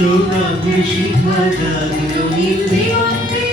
সৌরভের শিখা জাগলো নীল দিগন্তে,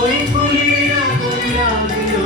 ওই ফুলের আগুন লাগলো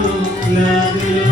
লাগলো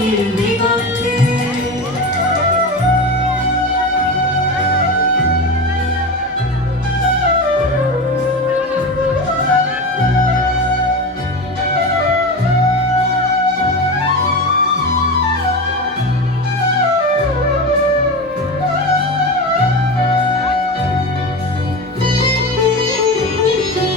নীল দিগন্তে।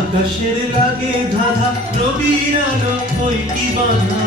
আকাশের লাগে ধাঁধা রবির আলো ওই কি বাধা,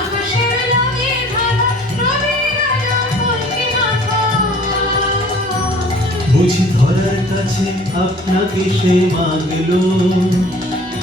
আকাশের লাগে ধাঁধা রবির আলো ওই কি বাধা। বুঝি ধরার কাছে আপনাকে সে মাগলো,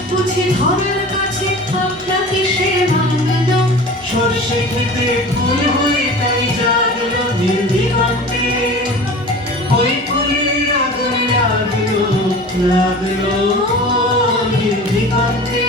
বুঝি ধরার কাছে আপনাকে সে মাগলো। সর্ষে খেতে ফুল হয়ে তাই জাগলো নীল দিগন্তে, ওই ফুলের আগুন লাগলো লাগলো নীল দিগন্তে।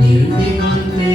নীল দিগন্তে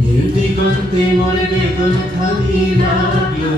নীল দিগন্তে মোর বেদন খালি লাগলো,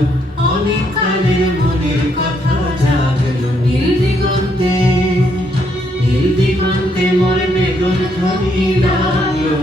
অনেক কালের মনের কথা জাগলো নীল দিগন্তে, নীল দিগন্তে মোর বেদন খালি লাগলো,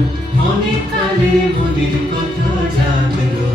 অনেক কালের মনের কথা জাগলো।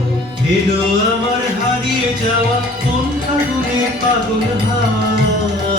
এলো আমার হারিয়ে যাওয়া কোন ফাগুনে পাগল হাওয়া,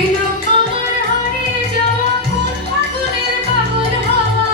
এলো আমার হারিয়ে যাওয়া কোন ফাগুনের পাগল হাওয়া।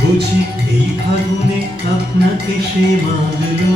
বুঝি এই ফাগুনে আপনাকে সে মাগলো,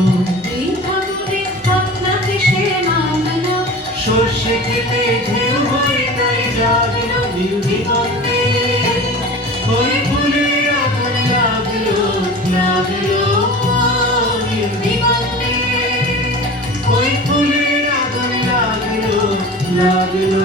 এই ফাগুনে আপনাকে সে মাগলো। সর্ষে খেতে ঢেউ হয়ে তাই জাগলো নীল দিগন্তে, ওই ফুলে আগুন লাগলো লাগলো নীল দিগন্তে, ওই ফুলে আগুন লাগলো লাগলো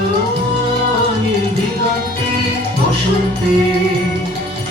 নীল দিগন্তে। বসন্তে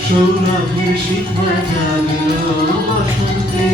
সৌরভের শিখা জাগলো বসন্তে,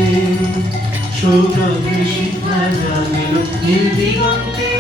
সৌরভের শিখা জাগলো নীল দিগন্তে,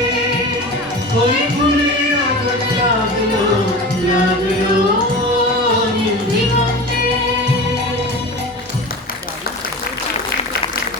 ওই ফুলে আগুন লাগলো লাগলো